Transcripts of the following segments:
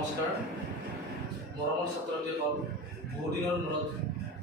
নমস্কাৰ মৰমৰ ছাত্ৰসকল বহুদিনৰ মূৰত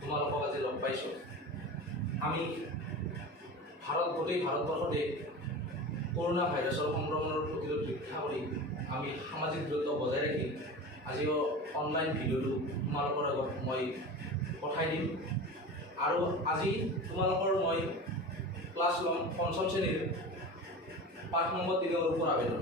তোমালোকক আজি লগ পাইছোঁ। আমি গোটেই ভাৰতবৰ্ষতে কৰোনা ভাইৰাছৰ সংক্ৰমণৰ প্ৰতিৰোধ ৰক্ষা কৰি আমি সামাজিক দূৰত্ব বজাই ৰাখি আজিও অনলাইন ভিডিঅ'টো তোমালোকৰ আগত মই পঠাই দিম। আৰু আজি তোমালোকৰ মই ক্লাছ ল'ম পঞ্চম শ্ৰেণীৰ পাঠ নম্বৰ 3 অৰূপৰ আবেদন।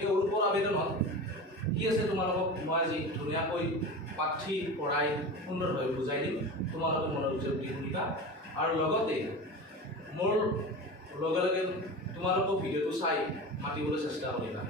এই অৰূপৰ আবেদনত কি আছে তোমালোকক মই আজি ধুনীয়াকৈ পাঠি পঢ়াই সুন্দৰভাৱে বুজাই দিম। তোমালোকে মনোযোগ দি শুনিবা আৰু লগতে মোৰ লগে লগে তোমালোকক ভিডিঅ'টো চাই মাতিবলৈ চেষ্টা কৰিবা।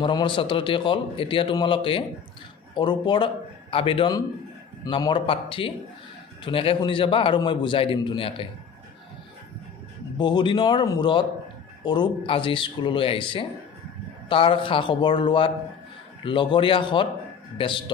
মৰমৰ ছাত্ৰসকল, এতিয়া তোমালোকে অৰূপৰ আবেদন নামৰ পাঠটি ধুনীয়াকৈ শুনি যাবা আৰু মই বুজাই দিম ধুনীয়াকৈ। বহুদিনৰ মূৰত অৰূপ আজি স্কুললৈ আহিছে। তাৰ খা খবৰ লোৱাত লগৰীয়াহঁত ব্যস্ত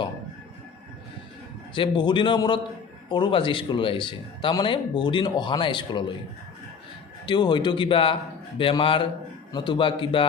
যে বহুদিনৰ মূৰত অৰূপ আজি স্কুললৈ আহিছে, তাৰমানে বহুদিন অহা নাই স্কুললৈ। তেওঁ হয়তো কিবা বেমাৰ, নতুবা কিবা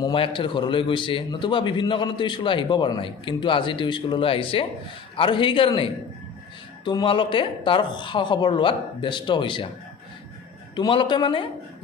মোমায়েকহঁতৰ ঘৰলৈ গৈছে, নতুবা বিভিন্ন কাৰণত তেওঁ স্কুললৈ আহিব পৰা নাই, কিন্তু আজি তেওঁ স্কুললৈ আহিছে আৰু সেইকাৰণে তোমালোকে তাৰ খা খবৰ লোৱাত ব্যস্ত হৈছা। তোমালোকে মানে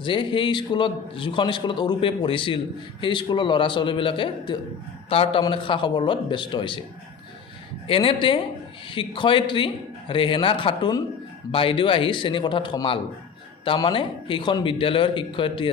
যে সেই স্কুলত যিখন স্কুলত অৰূপে পঢ়িছিল সেই স্কুলৰ ল'ৰা ছোৱালীবিলাকে তাৰ তাৰমানে খা খবৰ লোৱাত ব্যস্ত হৈছে। এনেতে শিক্ষয়িত্ৰী ৰেহেনা খাতুন বাইদেউ আহি শ্ৰেণীকোঠাত সোমাল। তাৰমানে সেইখন বিদ্যালয়ৰ শিক্ষয়িত্ৰী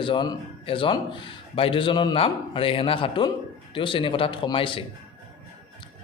এজন বাইদেউজনৰ নাম ৰেহেনা খাতুন। তেওঁ শ্ৰেণীকোঠাত সোমাইছে।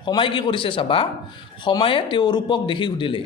সোমাই কি কৰিছে চাবা। সোমায়ে তেওঁ অৰূপক দেখি সুধিলে।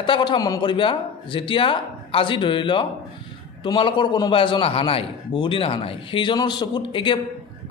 এটা কথা মন কৰিবা, যেতিয়া আজি ধৰি লওক তোমালোকৰ কোনোবা এজন অহা নাই, বহুদিন অহা নাই, সেইজনৰ চকুত একে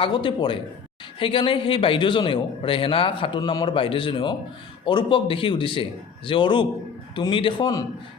আগতে পৰে। সেইকাৰণে সেই বাইদেউজনেও, ৰেহেনা খাতুন নামৰ বাইদেউজনেও অৰূপক দেখি সুধিছে যে অৰূপ, তুমি দেখোন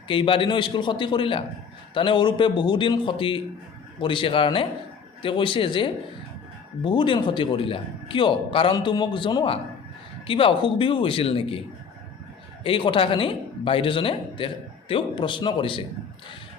কেইবাদিনো স্কুল ক্ষতি কৰিলা। তাৰমানে অৰূপে বহুদিন ক্ষতি কৰিছে কাৰণে তেওঁ কৈছে যে বহুদিন ক্ষতি কৰিলা, কিয়, কাৰণটো মোক জনোৱা, কিবা অসুখ বিসুখ হৈছিল নেকি? এই কথাখিনি বাইদেউজনে তেওঁক প্ৰশ্ন কৰিছে।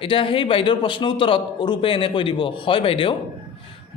এতিয়া সেই বাইদেউৰ প্ৰশ্ন উত্তৰত অৰূপে এনেকৈ দিব, হয় বাইদেউ,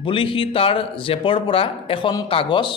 বুলি সি তাৰ জেপৰ পৰা এখন কাগজ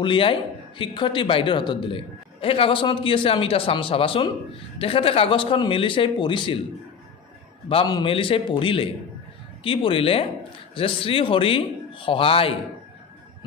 উলিয়াই শিক্ষয়িত্ৰী বাইদেউৰ হাতত দিলে। সেই কাগজখনত কি আছে আমি এতিয়া চাবাচোন। তেখেতে কাগজখন মেলি চাই পঢ়িছিল বা মেলি চাই পঢ়িলে। কি পঢ়িলে যে শ্ৰী হৰি সহায়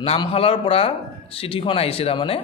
নামশালাৰ পৰা চিঠিখন আহিছে, তাৰমানে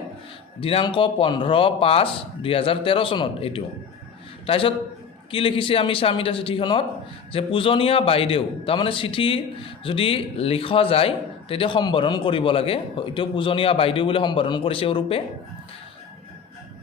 দিনাংক 15/5/2013 চনত এইটো। তাৰপিছত কি লিখিছে আমি চাম এতিয়া চিঠিখনত, যে পূজনীয়া বাইদেউ, তাৰমানে চিঠি যদি লিখা যায় তেতিয়া সম্বোধন কৰিব লাগে। এইটো পূজনীয়া বাইদেউ বুলি সম্বোধন কৰিছে অৰূপে।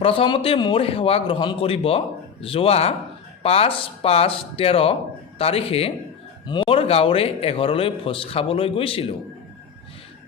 প্ৰথমতে মোৰ সেৱা গ্ৰহণ কৰিব যোৱা 5/5/13 তাৰিখে মোৰ গাঁৱৰে এঘৰলৈ ভোজ খাবলৈ গৈছিলোঁ।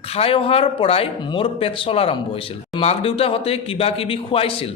খাই অহাৰ পৰাই মোৰ পেট চলা আৰম্ভ হৈছিল। মাক দেউতাকহঁতে কিবা কিবি খুৱাইছিল।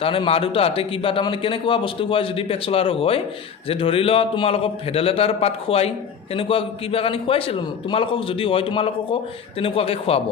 তাৰমানে মা দেউতাহঁতে কিবা তাৰমানে কেনেকুৱা বস্তু খুৱাই যদি পেট চলা ৰোগ হয়, যে ধৰি লওক তোমালোকক ভেদাইলতাৰ পাত খুৱাই, সেনেকুৱা কিবা কানি খুৱাইছিল। তোমালোকক যদি হয় তোমালোককো তেনেকুৱাকৈ খুৱাব।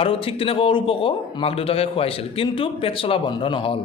আৰু ঠিক তেনেকৈ অৰূপকো মাক দেউতাকে খুৱাইছিল, কিন্তু পেট চলা বন্ধ নহ'ল।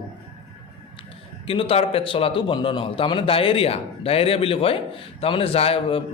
কিন্তু তাৰ পেট চলাটো বন্ধ নহ'ল। তাৰমানে ডায়েৰিয়া বুলি কয়, তাৰমানে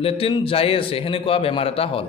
লেট্ৰিন যাই আছে, সেনেকুৱা বেমাৰ এটা হ'ল।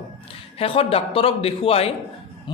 শেষত ডাক্তৰক দেখুৱাই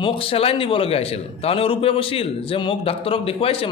মোক চেলাইন দিবলগীয়া হৈছিল। তাৰমানে অৰূপে কৈছিল যে মোক ডাক্তৰক দেখুৱাইছে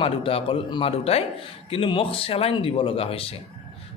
মা দেউতাই, কিন্তু মোক চেলাইন দিব লগা হৈছে।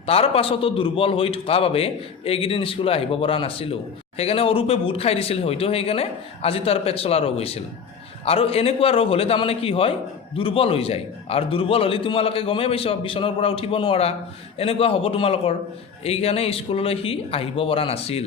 তাৰ পাছতো দুৰ্বল হৈ থকা বাবে এইকেইদিন স্কুললৈ আহিব পৰা নাছিলোঁ। সেইকাৰণে অৰূপে বহুত খাই দিছিল, হয়তো সেইকাৰণে আজি তাৰ পেট চলা ৰোগ হৈছিল। আৰু এনেকুৱা ৰোগ হ'লে তাৰমানে কি হয়, দুৰ্বল হৈ যায়। আৰু দুৰ্বল হ'লে তোমালোকে গমেই পাইছ, বিচনাৰ পৰা উঠিব নোৱাৰা, এনেকুৱা হ'ব তোমালোকৰ। এইকাৰণে স্কুললৈ সি আহিব পৰা নাছিল।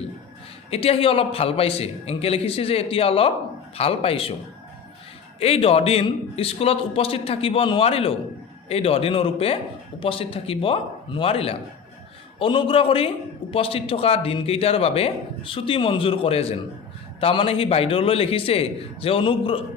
এতিয়া সি অলপ ভাল পাইছে, এনেকৈ লিখিছে যে এতিয়া অলপ ভাল পাইছোঁ। এই 10 দিন স্কুলত উপস্থিত থাকিব নোৱাৰিলোঁ। এই 10 দিন অৰূপে উপস্থিত থাকিব নোৱাৰিলা। অনুগ্ৰহ কৰি উপস্থিত থকা দিনকেইটাৰ বাবে ছুটি মঞ্জুৰ কৰে যেন। তাৰমানে সি বাইদেউলৈ লিখিছে যে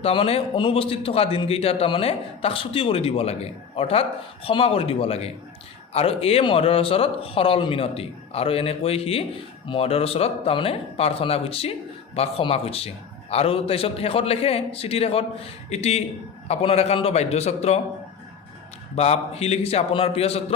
তাৰমানে অনুপস্থিত থকা দিনকেইটাত তাৰমানে তাক ছুটি কৰি দিব লাগে, অৰ্থাৎ ক্ষমা কৰি দিব লাগে। আৰু এই মহোদয়ৰ ওচৰত সৰল মিনতি। আৰু এনেকৈ সি মহোদয়ৰ ওচৰত তাৰমানে প্ৰাৰ্থনা খুজিছে বা ক্ষমা খুজিছে। আৰু তাৰপিছত শেষত লিখে চিঠিৰ শেষত, এটি আপোনাৰ একান্ত বাধ্য ছাত্ৰ, বা সি লিখিছে আপোনাৰ প্ৰিয় ছাত্ৰ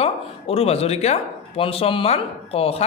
অৰূপ হাজৰিকা, 5ম মান ক খ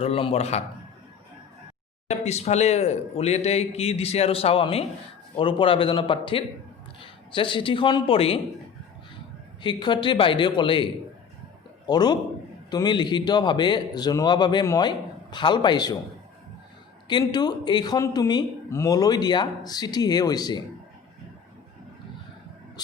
ৰোল নম্বৰ 7। পিছফালে উলিয়াই কি দিছে আৰু চাওঁ আমি অৰূপৰ আবেদনৰ পাঠিত যে চিঠিখন পঢ়ি শিক্ষয়িত্ৰী বাইদেৱে ক'লে, অৰূপ, তুমি লিখিতভাৱে জনোৱাৰ বাবে মই ভাল পাইছোঁ, কিন্তু এইখন তুমি মোলৈ দিয়া চিঠিহে হৈছে।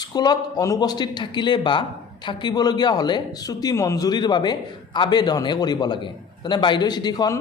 স্কুলত অনুপস্থিত থাকিলে বা থাকিবলগীয়া হ'লে ছুটি মঞ্জুৰিৰ বাবে আবেদনহে কৰিব লাগে। তেনে বাইদেৱে চিঠিখন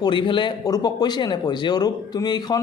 পঢ়ি পেলাই অৰূপক কৈছে এনেকৈ যে, অৰূপ, তুমি এইখন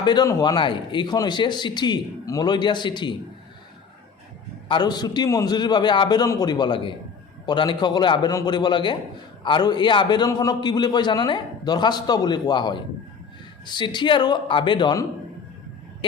আবেদন হোৱা নাই, এইখন হৈছে চিঠি, মোলৈ দিয়া চিঠি, আৰু ছুটি মঞ্জুৰিৰ বাবে আবেদন কৰিব লাগে। প্ৰধান শিক্ষকলৈ আবেদন কৰিব লাগে। আৰু এই আবেদনখনক কি বুলি কয় জানানে? দৰখাস্ত বুলি কোৱা হয়। চিঠি আৰু আবেদন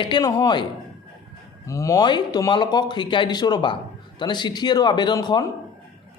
একে নহয়, মই তোমালোকক শিকাই দিছোঁ ৰ'বা। তাৰমানে চিঠি আৰু আবেদনখন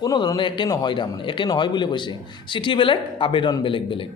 কোনো ধৰণে একে নহয়, তাৰমানে একে নহয় বুলি কৈছে। চিঠি বেলেগ, আবেদন বেলেগ বেলেগ।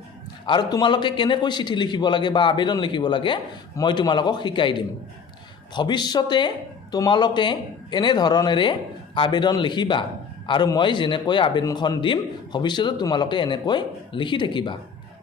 আৰু তোমালোকে কেনেকৈ চিঠি লিখিব লাগে বা আবেদন লিখিব লাগে মই তোমালোকক শিকাই দিম। ভৱিষ্যতে তোমালোকে এনেধৰণেৰে আবেদন লিখিবা, আৰু মই যেনেকৈ আবেদনখন দিম ভৱিষ্যতে তোমালোকে এনেকৈ লিখি থাকিবা।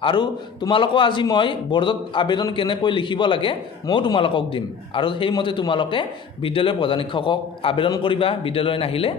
আৰু তোমালোকক আজি মই বৰ্ডত আবেদন কেনেকৈ লিখিব লাগে ময়ো তোমালোকক দিম, আৰু সেইমতে তোমালোকে বিদ্যালয়ৰ প্ৰধান শিক্ষকক আবেদন কৰিবা বিদ্যালয় নাহিলে।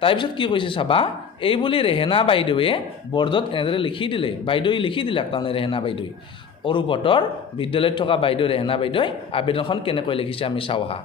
তাৰপিছত কি কৈছে চাবা, এই বুলি ৰেহেনা বাইদেৱে বৰ্ডত এনেদৰে লিখি দিলে। বাইদেৱে লিখি দিলে, তাৰমানে ৰেহেনা বাইদেৱে, অৰূপহঁতৰ বিদ্যালয়ত থকা বাইদেউ ৰেহেনা বাইদেৱে আবেদনখন কেনেকৈ লিখিছে আমি চাওঁ আহা।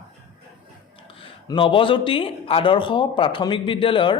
নৱজ্যোতি আদৰ্শ প্ৰাথমিক বিদ্যালয়ৰ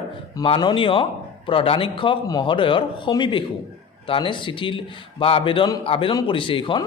মাননীয় প্ৰধান শিক্ষক মহোদয়ৰ সমীপেষু। তাৰমানে চিঠি বা আবেদন কৰিছে। এইখন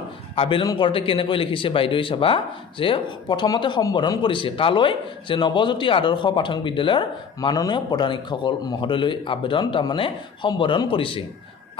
আবেদন কৰোঁতে কেনেকৈ লিখিছে বাইদেৱে চাবা, যে প্ৰথমতে সম্বোধন কৰিছে কালৈ, যে নৱজ্যোতি আদৰ্শ প্ৰাথমিক বিদ্যালয়ৰ মাননীয় প্ৰধান শিক্ষক মহোদয়লৈ আবেদন তাৰমানে সম্বোধন কৰিছে।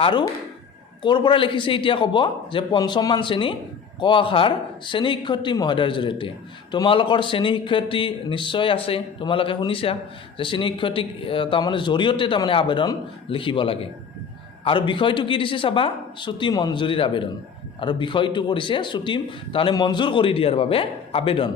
আৰু ক'ৰ পৰা লিখিছে এতিয়া ক'ব, যে পঞ্চমমান শ্ৰেণী ক আখাৰ শ্ৰেণী শিক্ষয়িত্ৰী মহোদয়ৰ জৰিয়তে। তোমালোকৰ শ্ৰেণী শিক্ষয়িত্ৰী নিশ্চয় আছে, তোমালোকে শুনিছা যে শ্ৰেণী শিক্ষয়িত্ৰীক তাৰমানে জৰিয়তে তাৰমানে আবেদন লিখিব লাগে। আৰু বিষয়টো কি দিছে চাবা, ছুটি মঞ্জুৰিৰ আবেদন। আৰু বিষয়টো কৰিছে ছুটি তাৰমানে মঞ্জুৰ কৰি দিয়াৰ বাবে আবেদন।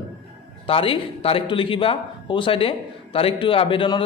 তাৰিখটো লিখিবা সৌ চাইডে। তাৰিখটো আবেদনৰ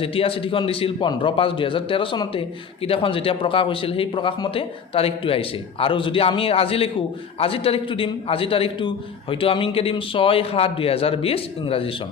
যেতিয়া চিঠিখন দিছিল 15/5/2013 চনতে, কিতাপখন যেতিয়া প্ৰকাশ হৈছিল সেই প্ৰকাশমতে তাৰিখটো আহিছে। আৰু যদি আমি আজি লিখোঁ, আজিৰ তাৰিখটো দিম, আজিৰ তাৰিখটো হয়তো আমি এনেকৈ দিম 6/7/2020 ইংৰাজী চন।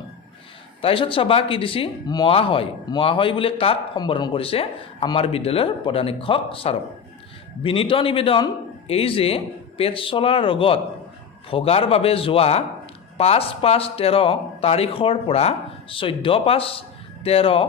তাৰপিছত চাবা কি দিছে, মহাশয় বুলি কাক সম্বোধন কৰিছে, আমাৰ বিদ্যালয়ৰ প্ৰধান শিক্ষক ছাৰক। বিনীত নিবেদন, এই যে পেট চলাৰ ৰোগত ভোগাৰ বাবে যোৱা 5/5/13 তাৰিখৰ পৰা 14/5/13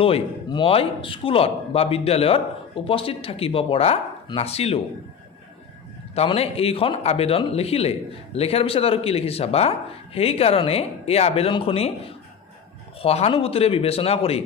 লৈ মই স্কুলত বা বিদ্যালয়ত উপস্থিত থাকিব পৰা নাছিলোঁ। তাৰমানে এইখন আবেদন লিখিলে। লিখাৰ পিছত আৰু কি লিখিছে চাবা, সেইকাৰণে এই আবেদনখনি সহানুভূতিৰে বিবেচনা কৰি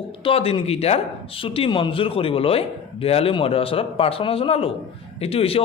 উক্ত দিনকেইটাৰ ছুটি মঞ্জুৰ কৰিবলৈ দয়ালু মহোদয়ৰ ওচৰত প্ৰাৰ্থনা জনালোঁ। এইটো হৈছে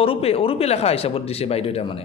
অৰূপে লেখা হিচাপত দিছে বাইদেউ তাৰমানে।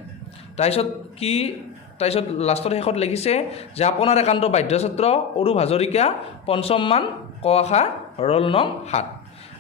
তাৰপিছত লাষ্টৰ শেষত লিখিছে যে আপোনাৰ একান্ত বাধ্য ছাত্ৰ অৰূপ হাজৰিকা, পঞ্চমমান ক আখা, ৰোল নং 7।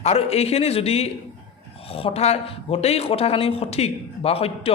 আৰু এইখিনি যদি গোটেই কথাখিনি সঠিক বা সত্য,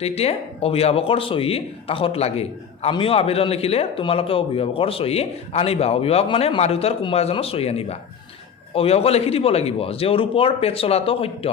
তেতিয়া অভিভাৱকৰ চহী কাষত লাগে। আমিও আবেদন লিখিলে তোমালোকে অভিভাৱকৰ চহী আনিবা। অভিভাৱক মানে মা দেউতাৰ কোনোবা এজনৰ চহী আনিবা। অভিভাৱকে লিখি দিব লাগিব যে অৰূপৰ পেট চলাটো সত্য,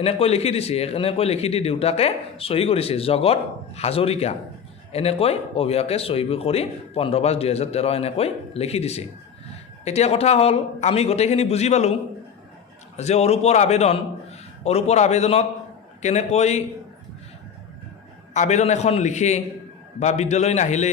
এনেকৈ লিখি দিছে। এনেকৈ লিখি দি দেউতাকে চহী কৰিছে, জগত হাজৰিকা। এনেকৈ অভিভাৱকে চহী কৰি 15/5/2013 এনেকৈ লিখি দিছে। এতিয়া কথা হ'ল, আমি গোটেইখিনি বুজি পালোঁ যে অৰূপৰ আবেদনত কেনেকৈ আবেদন এখন লিখে, বা বিদ্যালয় নাহিলে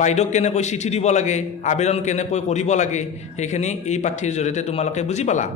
বাইদেউক কেনেকৈ চিঠি দিব লাগে, আবেদন কেনেকৈ কৰিব লাগে, সেইখিনি এই পাঠ্যৰ জৰিয়তে তোমালোকে বুজি পালা।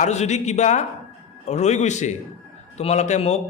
আৰু যদি কিবা ৰৈ গৈছে তোমালোকে মোক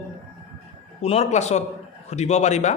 পুনৰ ক্লাছত সুধিব পাৰিবা।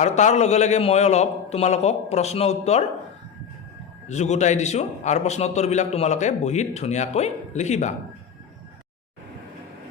আৰু তাৰ লগে লগে মই অলপ তোমালোকক প্ৰশ্ন উত্তৰ যুগুতাই দিছোঁ, আৰু প্ৰশ্ন উত্তৰবিলাক তোমালোকে বহীত ধুনীয়াকৈ লিখিবা।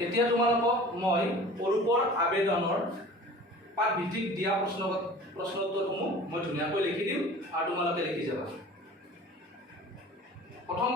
এতিয়া তোমালোকক মই অৰূপৰ আবেদনৰ পাঠভিত্তিক দিয়া প্ৰশ্ন উত্তৰসমূহ মই ধুনীয়াকৈ লিখি দিম, আৰু তোমালোকে লিখি যাবা। প্ৰথম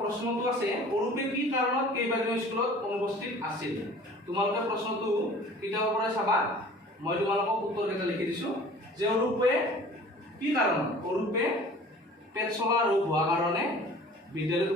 প্ৰশ্নটো আছে, অৰূপে কি কাৰণত কেইবাদিনো স্কুলত অনুপস্থিত আছিল। তোমালোকে প্ৰশ্নটো কিতাপৰ পৰা চাবা, মই তোমালোকক উত্তৰকেইটা লিখি দিছোঁ। যে অৰূপে কি কাৰণত, অৰূপে পেট চলা ৰোগ হোৱাৰ কাৰণে বিদ্যালয়ত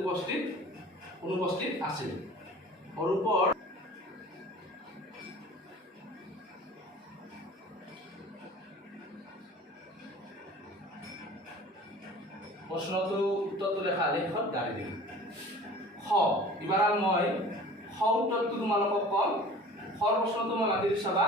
অনুপস্থিত আছিল। অৰূপৰ প্ৰশ্নটো উত্তৰটো লেখা লেখত গাড়ী দিম খ এবাৰ মই খ উত্তৰটো তোমালোকক কম খৰ প্ৰশ্নটো মই মাতি দিছোঁ চাবা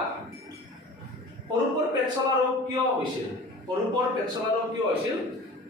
অৰূপৰ পেট চলা ৰোগ কিয় হৈছিল অৰূপৰ পেট চলা ৰোগ কিয় হৈছিল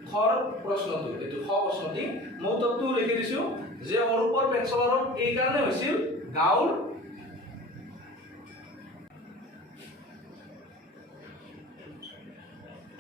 খৰ প্ৰশ্নটো এইটো খ প্ৰশ্নটি মই উত্তৰটো লিখি দিছোঁ যে অৰূপৰ পেট চলা ৰোগ এই কাৰণে হৈছিল গাঁৱৰ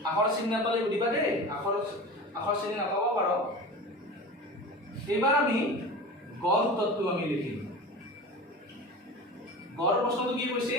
আখৰ চিনি নাপালে সুধিবা দেই আখৰ চিনি নাপাব পাৰো এইবাৰ আমি গড় উত্তৰটো আমি লিখিম গড় প্ৰশ্নটো কি কৈছে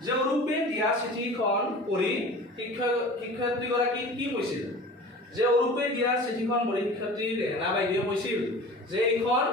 যে অৰূপে দিয়া চিঠিখন পঢ়ি শিক্ষয়িত্ৰীগৰাকী কি কৈছিল যে অৰূপে দিয়া চিঠিখন পঢ়ি শিক্ষয়িত্ৰী ৰেহেনা বাইদেৱে কৈছিল যে এইখন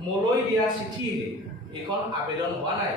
মোলৈ দিয়া চিঠিহে এইখন আবেদন হোৱা নাই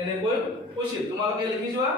এনেকৈ কৈছিল তোমালোকে লিখি যোৱা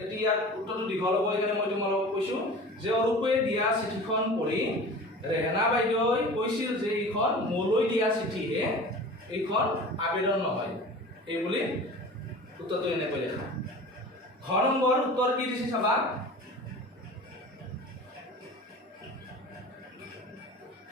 এতিয়া ইয়াত উত্তৰটো দীঘল হ'ব এইকাৰণে মই তোমালোকক কৈছোঁ যে অৰূপে দিয়া চিঠিখন পঢ়ি ৰেহেনা বাইদেৱে কৈছিল যে এইখন মোলৈ দিয়া চিঠিহে এইখন আবেদন নহয় এই বুলি উত্তৰটো এনেকৈ লেখা ঘ নম্বৰ উত্তৰ কি দিছে চাবা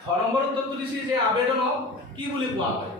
ঘ নম্বৰ উত্তৰটো দিছে যে আবেদনক কি বুলি কোৱা হয়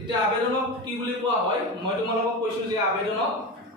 এতিয়া আবেদনক কি বুলি কোৱা হয় মই তোমালোকক কৈছোঁ যে আবেদনক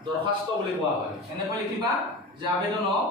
দৰখাস্ত বুলি কোৱা হয় এনেকৈ লিখিবা যে আবেদনক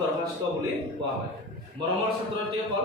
দৰখাস্ত বুলি কোৱা হয় মৰমৰ ছাত্ৰ-ছাত্ৰীসকল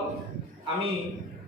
আমি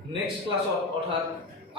নেক্সট ক্লাছত অৰ্থাৎ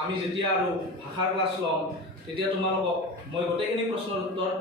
আমি যেতিয়া আৰু ভাষাৰ ক্লাছ ল'ম তেতিয়া তোমালোকক মই গোটেইখিনি প্ৰশ্নৰ উত্তৰ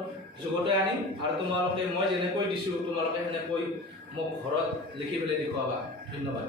যোগতে আনিম আৰু তোমালোকে মই যেনেকৈ দিছোঁ তোমালোকে সেনেকৈ মোক ঘৰত লিখি পেলাই দেখুৱাবা ধন্যবাদ